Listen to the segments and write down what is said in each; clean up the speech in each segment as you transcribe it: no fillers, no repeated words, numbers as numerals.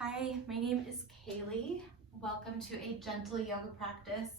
Hi, my name is Kaylee. Welcome to a gentle yoga practice.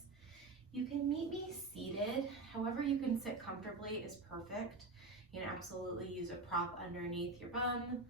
You can meet me seated. However you can sit comfortably is perfect. You can absolutely use a prop underneath your bum.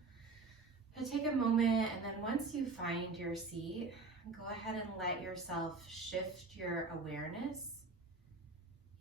But take a moment, and then once you find your seat, go ahead and let yourself shift your awareness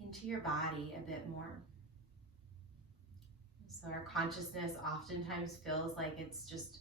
into your body a bit more. So our consciousness oftentimes feels like it's just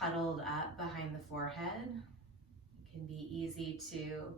puddled up behind the forehead. It can be easy to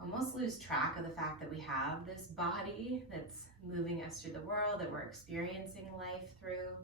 almost lose track of the fact that we have this body that's moving us through the world, that we're experiencing life through,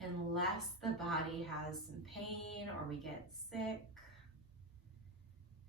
unless the body has some pain or we get sick.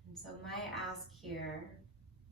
And so my ask here,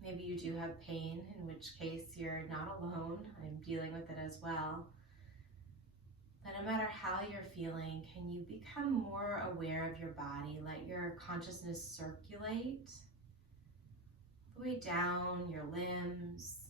maybe you do have pain, in which case you're not alone. I'm dealing with it as well. But no matter how you're feeling, can you become more aware of your body? Let your consciousness circulate all the way down your limbs,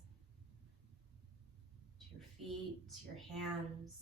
to your feet, to your hands.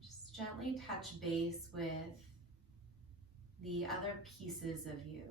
Just gently touch base with the other pieces of you.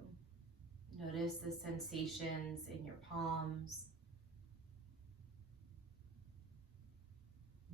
Notice the sensations in your palms.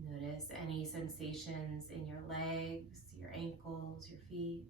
Notice any sensations in your legs, your ankles, your feet.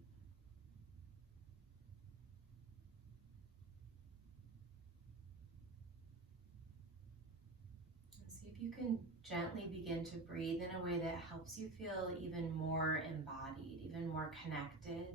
And see if you can gently begin to breathe in a way that helps you feel even more embodied, even more connected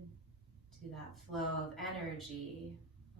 to that flow of energy,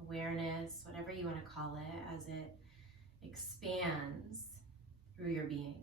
awareness, whatever you want to call it, as it expands through your being.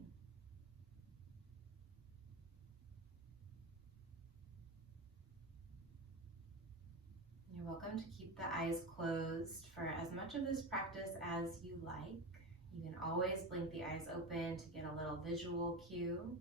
You're welcome to keep the eyes closed for as much of this practice as you like. You can always blink the eyes open to get a little visual cue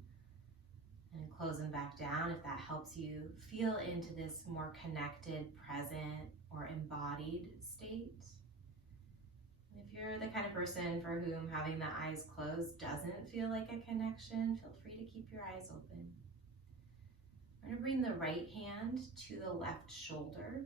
and close them back down if that helps you feel into this more connected, present, or embodied state. If you're the kind of person for whom having the eyes closed doesn't feel like a connection, feel free to keep your eyes open. We're going to bring the right hand to the left shoulder.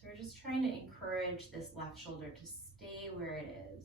So we're just trying to encourage this left shoulder to stay where it is.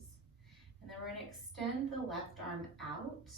And then we're going to extend the left arm out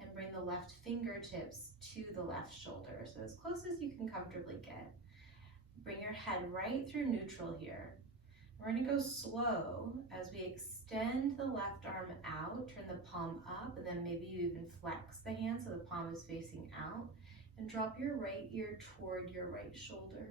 and bring the left fingertips to the left shoulder. So as close as you can comfortably get. Bring your head right through neutral here. We're going to go slow as we extend the left arm out, turn the palm up, and then maybe you even flex the hand so the palm is facing out, and drop your right ear toward your right shoulder.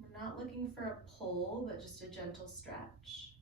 We're not looking for a pull, but just a gentle stretch.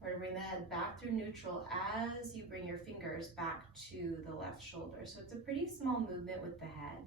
We're going to bring the head back through neutral as you bring your fingers back to the left shoulder. So it's a pretty small movement with the head.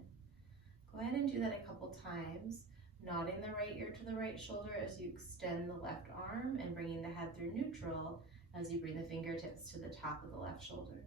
Go ahead and do that a couple times, nodding the right ear to the right shoulder as you extend the left arm and bringing the head through neutral as you bring the fingertips to the top of the left shoulder.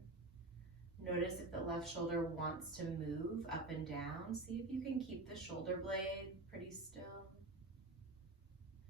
Notice if the left shoulder wants to move up and down. See if you can keep the shoulder blade pretty still.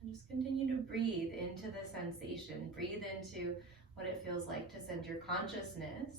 And just continue to breathe into the sensation. Breathe into what it feels like to send your consciousness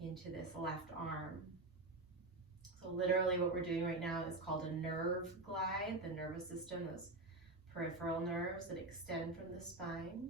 into this left arm. So literally what we're doing right now is called a nerve glide, the nervous system, those peripheral nerves that extend from the spine.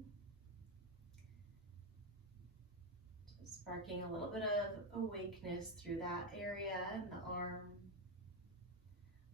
Just sparking a little bit of awakeness through that area in the arm.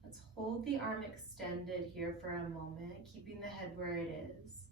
Let's hold the arm extended here for a moment, keeping the head where it is.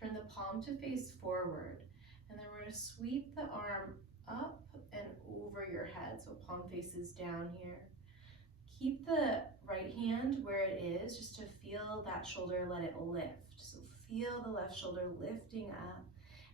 Turn the palm to face forward, and then we're going to sweep the arm up and over your head, so palm faces down here. Keep the right hand where it is, just to feel that shoulder, let it lift. So feel the left shoulder lifting up.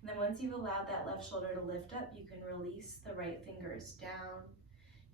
And then once you've allowed that left shoulder to lift up, you can release the right fingers down.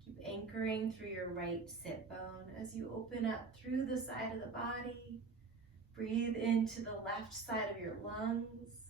Keep anchoring through your right sit bone as you open up through the side of the body. Breathe into the left side of your lungs.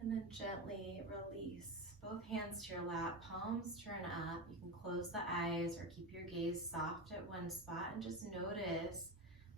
And then gently release. Both hands to your lap, palms turn up. You can close the eyes or keep your gaze soft at one spot and just notice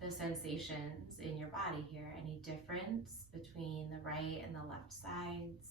the sensations in your body here. Any difference between the right and the left sides?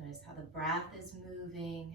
Notice how the breath is moving.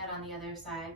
that on the other side.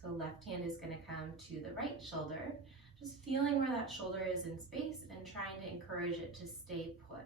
So left hand is going to come to the right shoulder, just feeling where that shoulder is in space and trying to encourage it to stay put.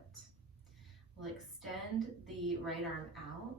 We'll extend the right arm out,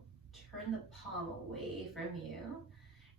turn the palm away from you,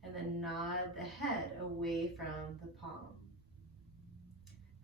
and then nod the head away from the palm.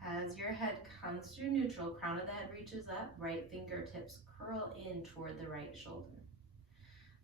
As your head comes through neutral, crown of the head reaches up, right fingertips curl in toward the right shoulder.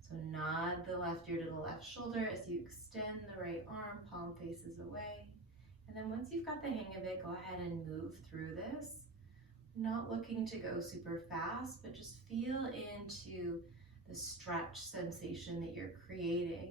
So nod the left ear to the left shoulder as you extend the right arm, palm faces away. And then once you've got the hang of it, go ahead and move through this. Not looking to go super fast, but just feel into the stretch sensation that you're creating.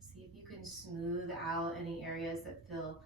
See if you can smooth out any areas that feel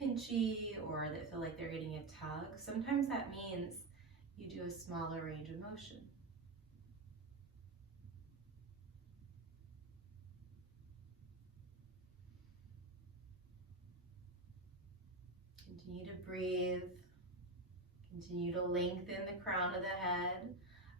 pinchy or that feel like they're getting a tug. Sometimes that means you do a smaller range of motion. Continue to breathe. Continue to lengthen the crown of the head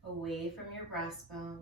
away from your breastbone.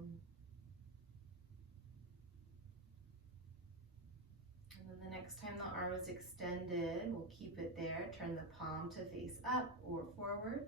And then the next time the arm is extended, we'll keep it there. Turn the palm to face up or forward.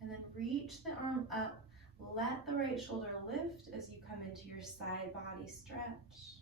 And then reach the arm up. Let the right shoulder lift as you come into your side body stretch.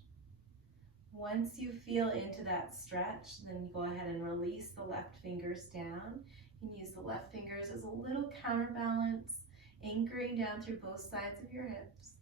Once you feel into that stretch, then go ahead and release the left fingers down. You can use the left fingers as a little counterbalance, anchoring down through both sides of your hips.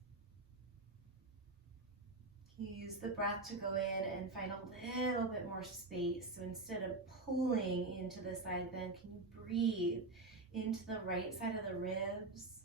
You use the breath to go in and find a little bit more space. So instead of pulling into the side bend, can you breathe into the right side of the ribs?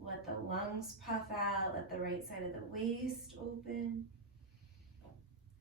Let the lungs puff out, let the right side of the waist open.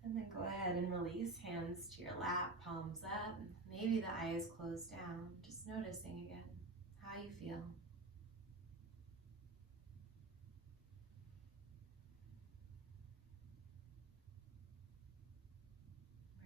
And then go ahead and release, hands to your lap, palms up. Maybe the eyes close down, just noticing again how you feel.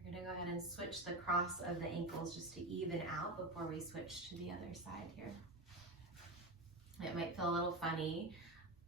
We're going to go ahead and switch the cross of the ankles just to even out before we switch to the other side here. It might feel a little funny.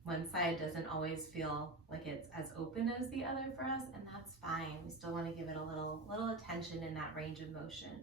One side doesn't always feel like it's as open as the other for us, and that's fine. We still want to give it a little attention in that range of motion.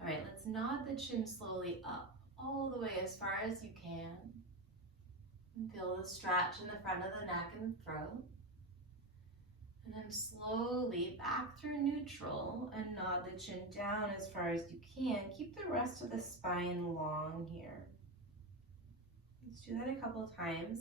All right, let's nod the chin slowly up, all the way as far as you can. And feel the stretch in the front of the neck and throat. And then slowly back through neutral and nod the chin down as far as you can. Keep the rest of the spine long here. Let's do that a couple of times.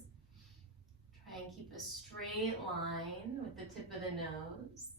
Try and keep a straight line with the tip of the nose.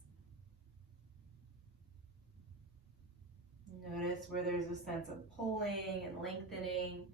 Notice where there's a sense of pulling and lengthening.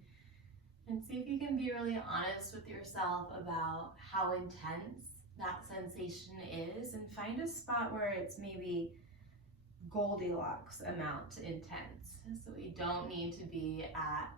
And see if you can be really honest with yourself about how intense that sensation is, and find a spot where it's maybe Goldilocks amount intense. So we don't need to be at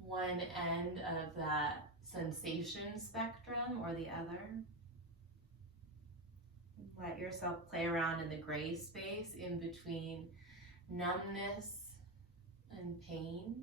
one end of that sensation spectrum or the other. Let yourself play around in the gray space in between numbness and pain.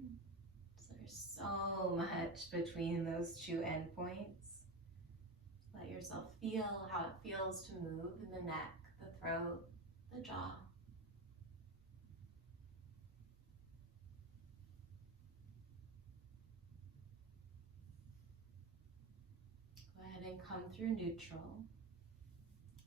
So there's so much between those two endpoints. Let yourself feel how it feels to move in the neck, the throat, the jaw. Go ahead and come through neutral.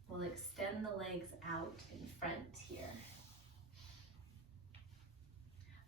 We'll extend the legs out in front here.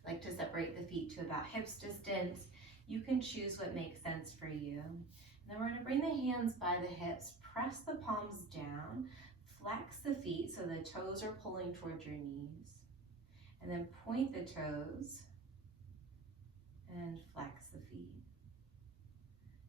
I like to separate the feet to about hips distance. You can choose what makes sense for you. And then we're going to bring the hands by the hips, press the palms down, flex the feet so the toes are pulling towards your knees. And then point the toes and flex the feet.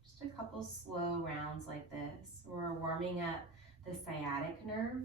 Just a couple slow rounds like this. We're warming up the sciatic nerve.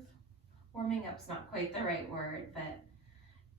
Warming up's not quite the right word, but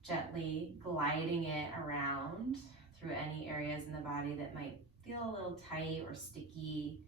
gently gliding it around through any areas in the body that might feel a little tight or sticky,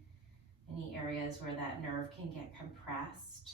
any areas where that nerve can get compressed.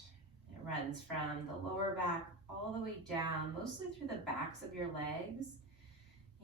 It runs from the lower back all the way down, mostly through the backs of your legs,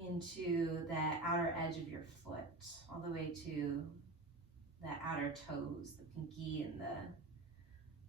into the outer edge of your foot, all the way to the outer toes, the pinky and the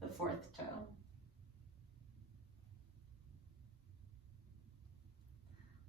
the fourth toe.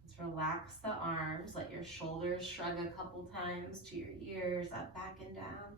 Let's relax the arms. Let your shoulders shrug a couple times to your ears, up, back, and down.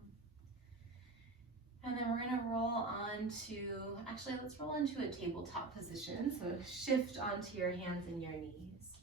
And then we're gonna roll onto, actually let's roll into a tabletop position. So shift onto your hands and your knees.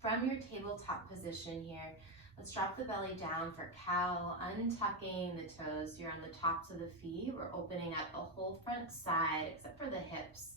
From your tabletop position here, let's drop the belly down for cow, untucking the toes. You're on the tops of the feet. We're opening up the whole front side except for the hips,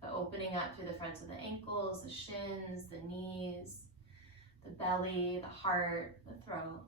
but opening up through the fronts of the ankles, the shins, the knees, the belly, the heart, the throat.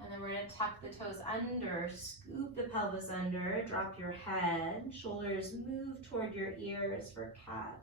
And then we're gonna tuck the toes under, scoop the pelvis under, drop your head, shoulders move toward your ears for cat.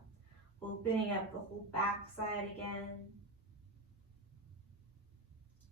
Opening up the whole back side again.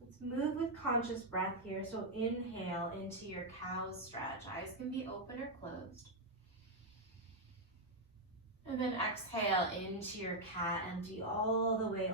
Let's move with conscious breath here. So inhale into your cow stretch. Eyes can be open or closed. And then exhale into your cat, empty all the way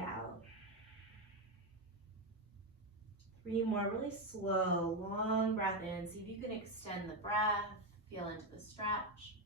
out. 3 more, really slow, long breath in. See if you can extend the breath, feel into the stretch.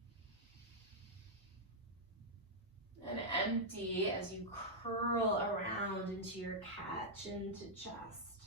And empty as you curl around into your cat, chin to chest.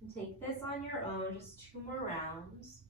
And take this on your own, just 2 more rounds.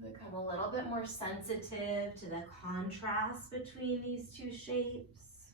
Become a little bit more sensitive to the contrast between these 2 shapes,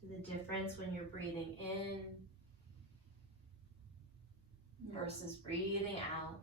to the difference when you're breathing in versus breathing out.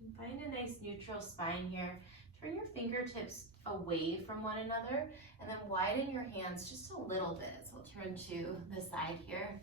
And find a nice neutral spine here. Turn your fingertips away from one another and then widen your hands just a little bit. So I'll turn to the side here.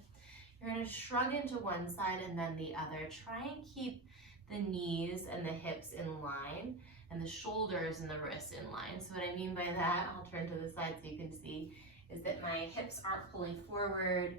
You're going to shrug into one side and then the other. Try and keep the knees and the hips in line and the shoulders and the wrists in line. So what I mean by that, I'll turn to the side so you can see, is that my hips aren't pulling forward,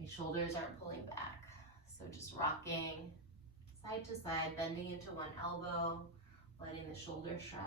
my shoulders aren't pulling back. So just rocking side to side, bending into one elbow, letting the shoulder shrug.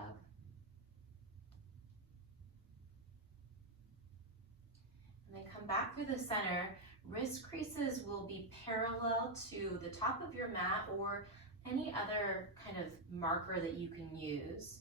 And then come back through the center. Wrist creases will be parallel to the top of your mat or any other kind of marker that you can use.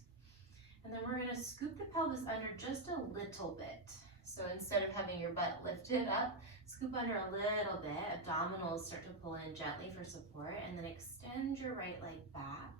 And then we're going to scoop the pelvis under just a little bit. So instead of having your butt lifted up, scoop under a little bit. Abdominals start to pull in gently for support, and then extend your right leg back.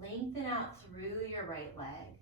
Lengthen out through your right leg.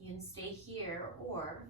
You can stay here or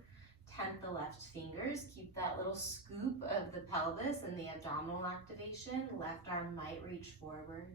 tent the left fingers. Keep that little scoop of the pelvis and the abdominal activation. Left arm might reach forward.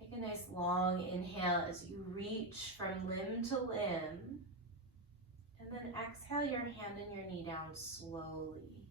Take a nice long inhale as you reach from limb to limb. And then exhale your hand and your knee down slowly.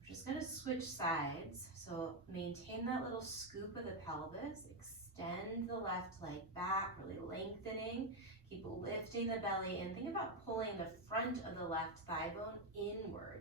We're just going to switch sides. So maintain that little scoop of the pelvis. Extend the left leg back, really lengthening. Keep lifting the belly in. Think about pulling the front of the left thigh bone inward.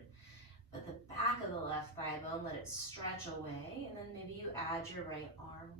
But the back of the left thigh bone, let it stretch away. And then maybe you add your right arm.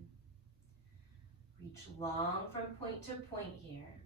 Reach long from point to point here.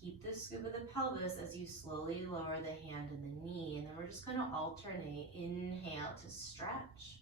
Keep the scoop of the pelvis as you slowly lower the hand and the knee. And then we're just going to alternate. Inhale to stretch.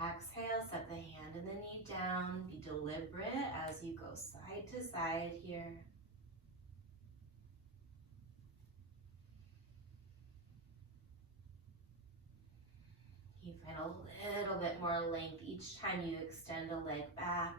Exhale, set the hand and the knee down. Be deliberate as you go side to side here. You find a little bit more length each time you extend a leg back.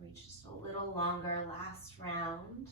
Reach just a little longer, last round.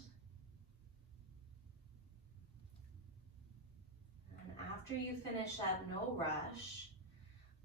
And after you finish up, no rush.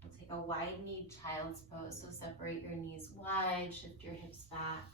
We'll take a wide-kneed child's pose, so separate your knees wide, shift your hips back.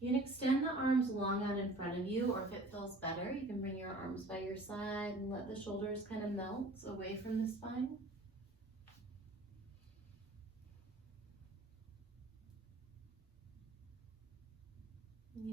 You can extend the arms long out in front of you, or if it feels better, you can bring your arms by your side and let the shoulders kind of melt away from the spine.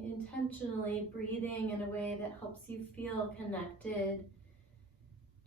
Intentionally breathing in a way that helps you feel connected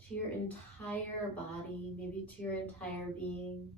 to your entire body, maybe to your entire being.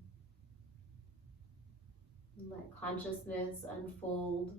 And let consciousness unfold.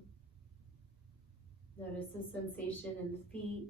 Notice the sensation in the feet,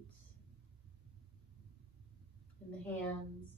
in the hands,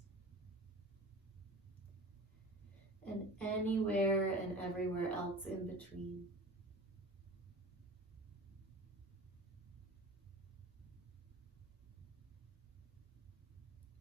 and anywhere and everywhere else in between.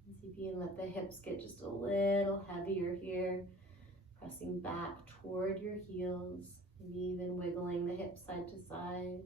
As you begin, let the hips get just a little heavier here, pressing back toward your heels, maybe even wiggling the hips side to side.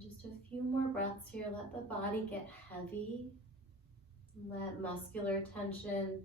Just a few more breaths here. Let the body get heavy. Let muscular tension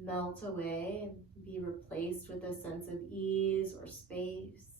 melt away and be replaced with a sense of ease or space.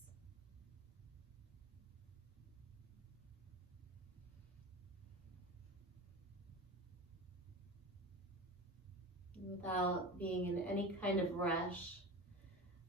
Without being in any kind of rush,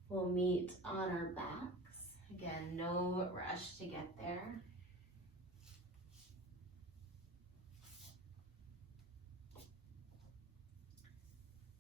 we'll meet on our backs. Again, no rush to get there.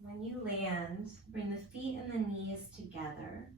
When you land, bring the feet and the knees together.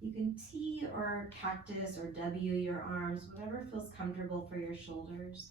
You can T or cactus or W your arms, whatever feels comfortable for your shoulders.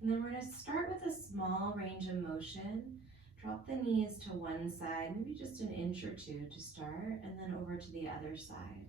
And then we're going to start with a small range of motion. Drop the knees to one side, maybe just an inch or two to start, and then over to the other side.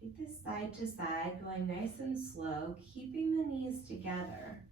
Take this side to side, going nice and slow, keeping the knees together.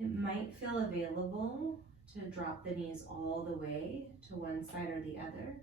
It might feel available to drop the knees all the way to one side or the other.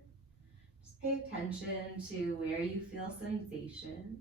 Just pay attention to where you feel sensation.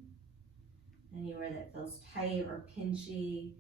Anywhere that feels tight or pinchy.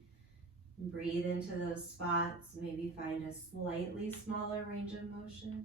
Breathe into those spots. Maybe find a slightly smaller range of motion.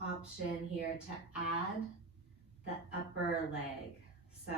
Option here to add the upper leg. So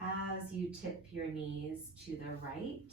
as you tip your knees to the right,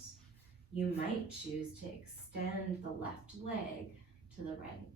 you might choose to extend the left leg to the right.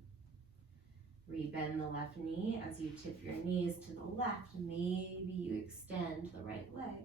Rebend the left knee as you tip your knees to the left. Maybe you extend the right leg.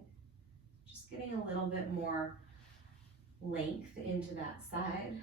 Just getting a little bit more length into that side.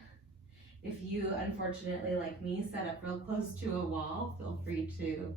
If you, unfortunately, like me, set up real close to a wall, feel free to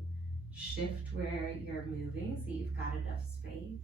shift where you're moving so you've got enough space.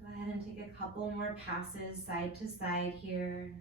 Go ahead and take a couple more passes side to side here.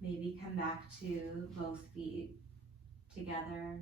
Maybe come back to both feet together.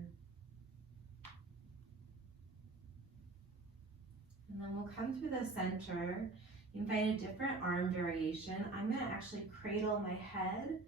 And then we'll come through the center. You can find a different arm variation. I'm going to actually cradle my head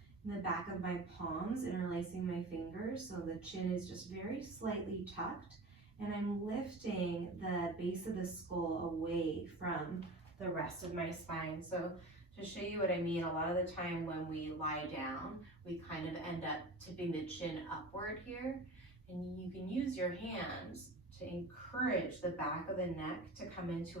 in the back of my palms, interlacing my fingers so the chin is just very slightly tucked. And I'm lifting the base of the skull away from the rest of my spine. So to show you what I mean, a lot of the time when we lie down, we kind of end up tipping the chin upward here. And you can use your hands to encourage the back of the neck to come into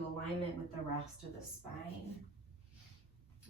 alignment with the rest of the spine.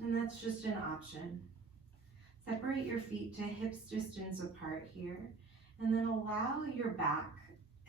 And that's just an option. Separate your feet to hips distance apart here, and then allow your back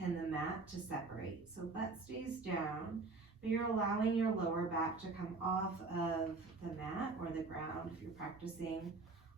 and the mat to separate. So butt stays down, but you're allowing your lower back to come off of the mat or the ground. If you're practicing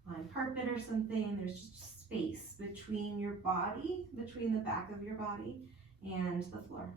on carpet or something, there's just space between your body, between the back of your body and the floor.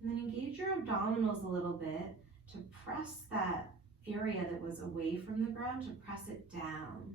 And then engage your abdominals a little bit to press that area that was away from the ground, to press it down.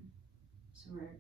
So we're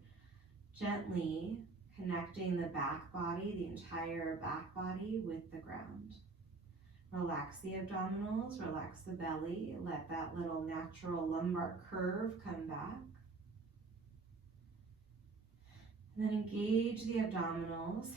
gently connecting the back body, the entire back body with the ground. Relax the abdominals, relax the belly, let that little natural lumbar curve come back. And then engage the abdominals,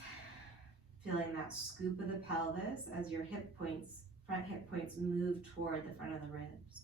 feeling that scoop of the pelvis as your hip points, front hip points move toward the front of the ribs.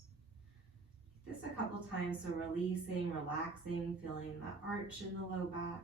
Take this a couple times, so releasing, relaxing, feeling the arch in the low back.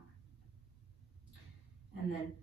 And then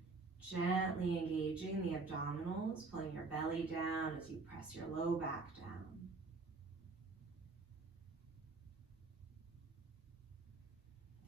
Gently engaging the abdominals, pulling your belly down as you press your low back down.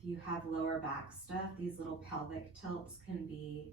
If you have lower back stuff, these little pelvic tilts can be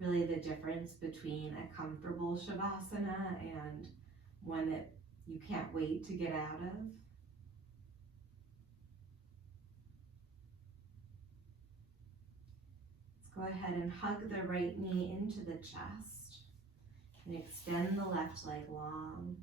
really the difference between a comfortable Shavasana and one that you can't wait to get out of. Let's go ahead and hug the right knee into the chest and extend the left leg long.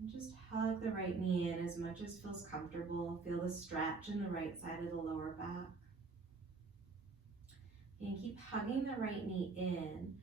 And just hug the right knee in as much as feels comfortable. Feel the stretch in the right side of the lower back. And keep hugging the right knee in.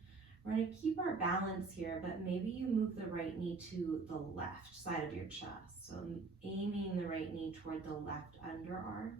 We're going to keep our balance here, but maybe you move the right knee to the left side of your chest. So aiming the right knee toward the left underarm.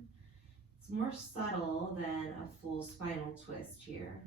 It's more subtle than a full spinal twist here.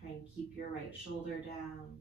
Try and keep your right shoulder down.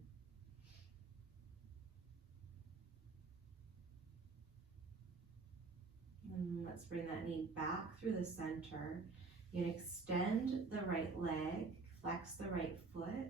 And let's bring that knee back through the center. You can extend the right leg, flex the right foot.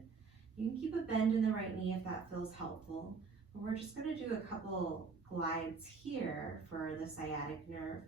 You can keep a bend in the right knee if that feels helpful. But we're just going to do a couple glides here for the sciatic nerve,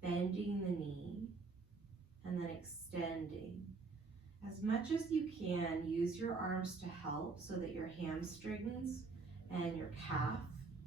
bending the knee and then extending. As much as you can, use your arms to help so that your hamstrings and your calf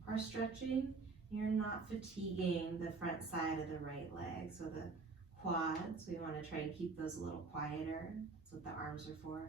are stretching. You're not fatiguing the front side of the right leg. So the quads, we want to try and keep those a little quieter. That's what the arms are for.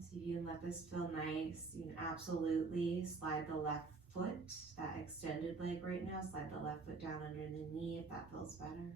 See if you can let this feel nice. You can absolutely slide the left foot, that extended leg right now, slide the left foot down under the knee if that feels better.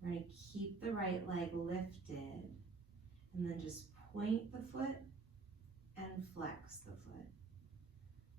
We're going to keep the right leg lifted and then just point the foot and flex the foot.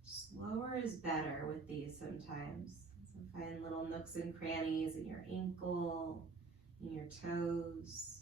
Slower is better with these sometimes. So find little nooks and crannies in your ankle, in your toes,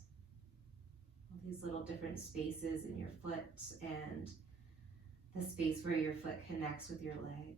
all these little different spaces in your foot and the space where your foot connects with your leg.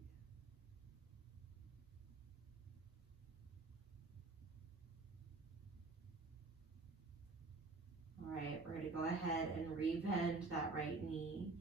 All right, we're going to go ahead and rebend that right knee.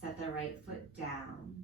Set the right foot down.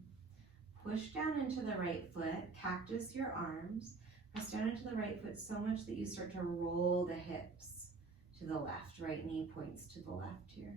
Push down into the right foot. Cactus your arms. Press down into the right foot so much that you start to roll the hips to the left. Right knee points to the left here.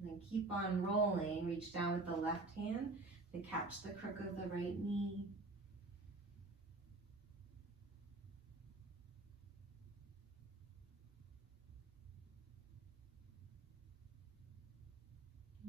And then keep on rolling. Reach down with the left hand to catch the crook of the right knee.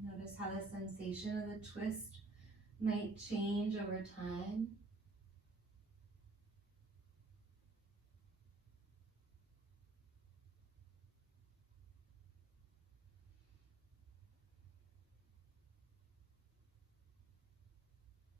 Notice how the sensation of the twist might change over time.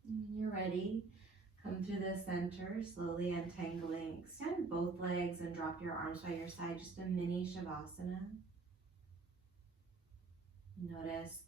And when you're ready, come through the center, slowly untangling. Extend both legs and drop your arms by your side, just a mini Shavasana. Notice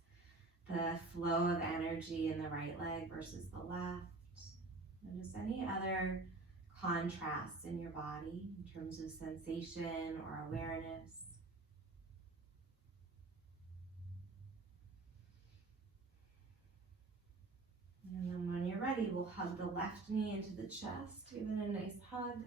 the flow of energy in the right leg versus the left. Notice any other contrasts in your body in terms of sensation or awareness. And then when you're ready, we'll hug the left knee into the chest, give it a nice hug.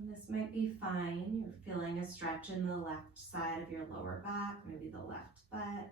And this might be fine. You're feeling a stretch in the left side of your lower back, maybe the left butt.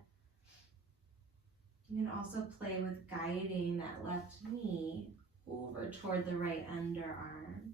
You can also play with guiding that left knee over toward the right underarm.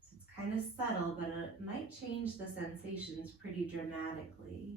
So it's kind of subtle, but it might change the sensations pretty dramatically.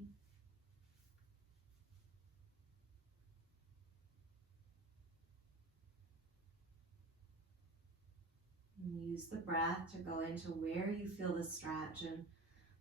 And use the breath to go into where you feel the stretch and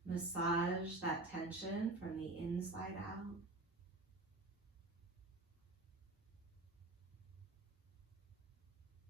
massage that tension from the inside out.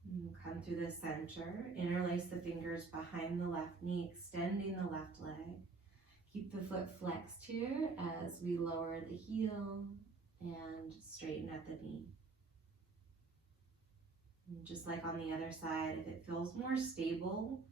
And come through the center, interlace the fingers behind the left knee, extending the left leg. Keep the foot flexed here as we lower the heel and straighten at the knee. And just like on the other side, if it feels more stable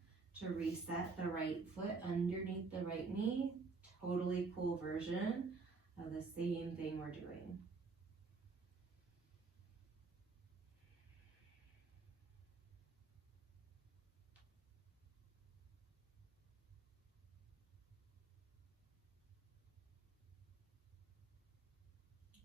to reset the right foot underneath the right knee, totally cool version of the same thing we're doing.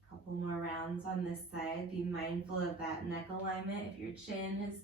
Couple more rounds on this side. Be mindful of that neck alignment. If your chin has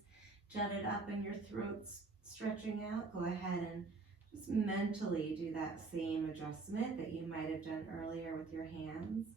jutted up and your throat's stretching out, go ahead and just mentally do that same adjustment that you might have done earlier with your hands.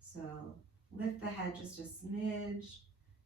So lift the head just a smidge,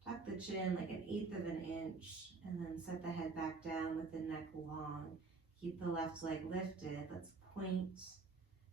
tuck the chin like 1/8 of an inch, and then set the head back down with the neck long. Keep the left leg lifted. Let's point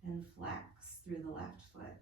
and flex through the left foot.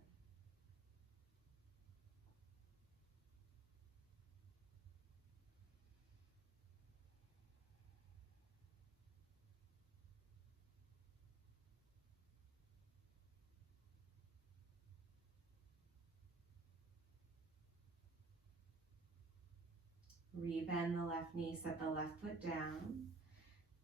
Rebend the left knee, set the left foot down.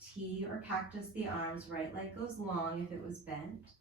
T or cactus the arms, right leg goes long if it was bent.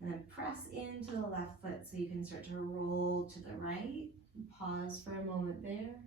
And then press into the left foot so you can start to roll to the right. Pause for a moment there.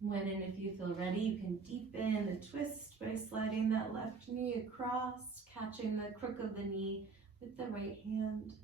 When and if you feel ready, you can deepen the twist by sliding that left knee across, catching the crook of the knee with the right hand.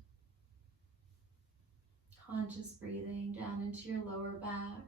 Conscious breathing down into your lower back.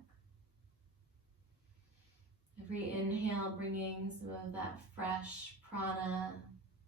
Every inhale bringing some of that fresh prana,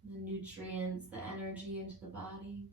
the nutrients, the energy into the body.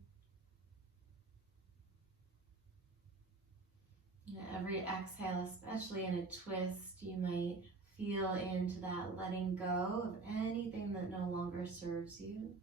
And every exhale, especially in a twist, you might feel into that letting go of anything that no longer serves you.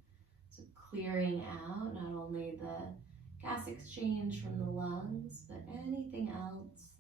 So clearing out not only the gas exchange from the lungs, but anything else.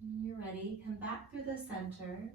When you're ready, come back through the center.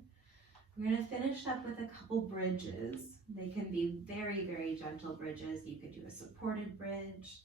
We're going to finish up with a couple bridges. They can be very, very gentle bridges. You could do a supported bridge.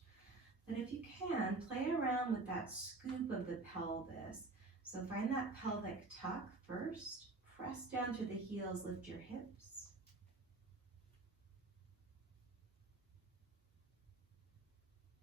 But if you can, play around with that scoop of the pelvis. So find that pelvic tuck first. Press down through the heels, lift your hips.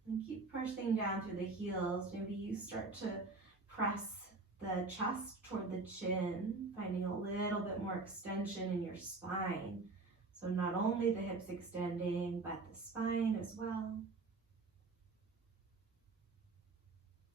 And keep pushing down through the heels. Maybe you start to press the chest toward the chin, finding a little bit more extension in your spine. So not only the hips extending, but the spine as well.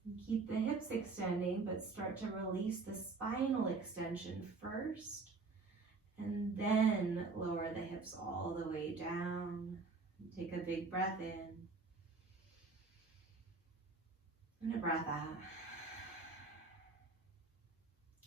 And keep the hips extending, but start to release the spinal extension first, and then lower the hips all the way down. Take a big breath in, and a breath out.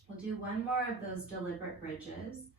We'll do one more of those deliberate bridges.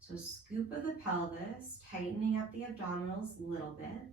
So scoop of the pelvis, tightening up the abdominals a little bit.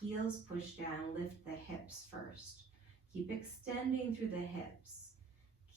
Heels push down, lift the hips first. Keep extending through the hips.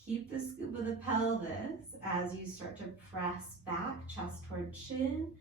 Keep the scoop of the pelvis as you start to press back, chest toward chin,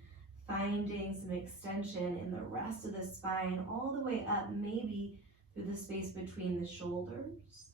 finding some extension in the rest of the spine all the way up, maybe through the space between the shoulders.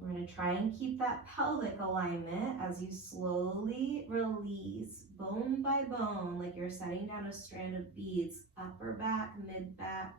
We're going to try and keep that pelvic alignment as you slowly release bone by bone, like you're setting down a strand of beads, upper back, mid back.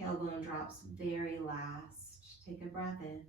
Tailbone drops very last. Take a breath in.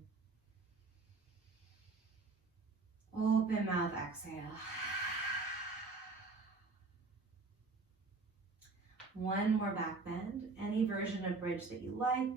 Open mouth, exhale. One more back bend, any version of bridge that you like.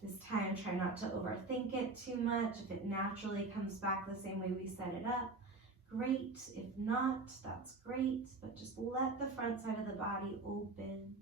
This time, try not to overthink it too much. If it naturally comes back the same way we set it up, great. If not, that's great, but just let the front side of the body open.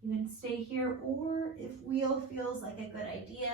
You can stay here, or if wheel feels like a good idea,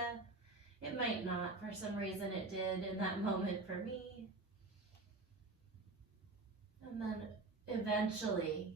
it might not. For some reason it did in that moment for me. And then eventually,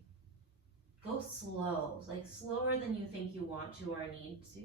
go slow, like slower than you think you want to or need to.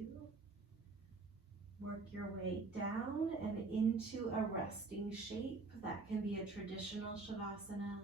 Work your way down and into a resting shape. That can be a traditional Shavasana.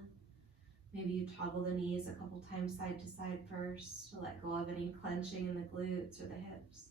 Maybe you toggle the knees a couple times side to side first to let go of any clenching in the glutes or the hips.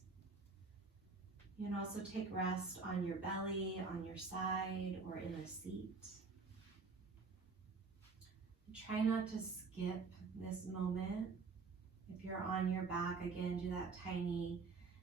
You can also take rest on your belly, on your side, or in the seat. Try not to skip this moment. If you're on your back, again, do that tiny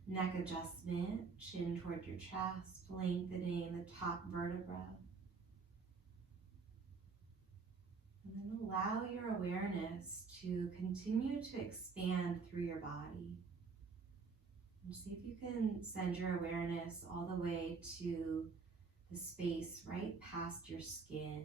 neck adjustment, chin toward your chest, lengthening the top vertebra. And then allow your awareness to continue to expand through your body. And see if you can send your awareness all the way to the space right past your skin.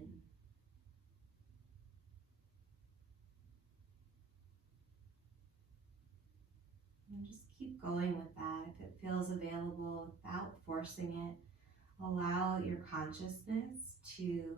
And just keep going with that. If it feels available without forcing it, allow your consciousness to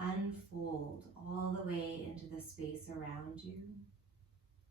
unfold all the way into the space around you.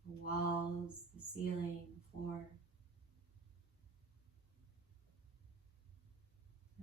The walls, the ceiling, the floor.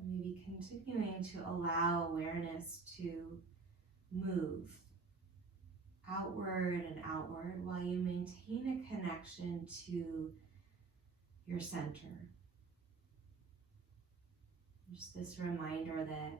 And maybe continuing to allow awareness to move outward and outward while you maintain a connection to your center. Just this reminder that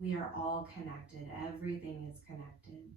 we are all connected. Everything is connected.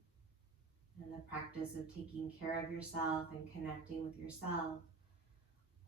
And the practice of taking care of yourself and connecting with yourself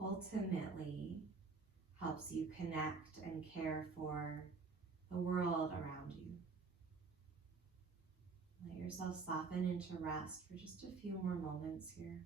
ultimately helps you connect and care for the world around you. Let yourself soften into rest for just a few more moments here.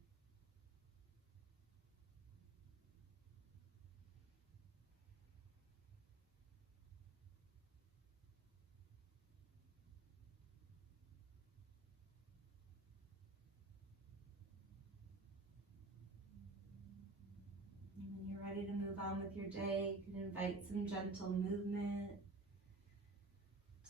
And when you're ready to move on with your day, you can invite some gentle movement.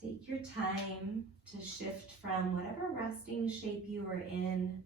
Take your time to shift from whatever resting shape you were in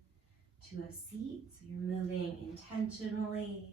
to a seat. So you're moving intentionally.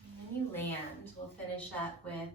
And when you land, we'll finish up with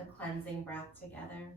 a cleansing breath together.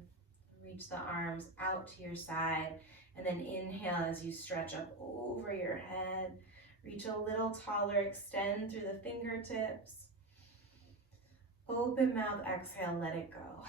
Reach the arms out to your side and then inhale as you stretch up over your head. Reach a little taller, extend through the fingertips. Open mouth, exhale, let it go.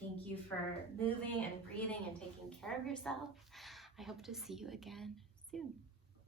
Thank you for moving and breathing and taking care of yourself. I hope to see you again soon.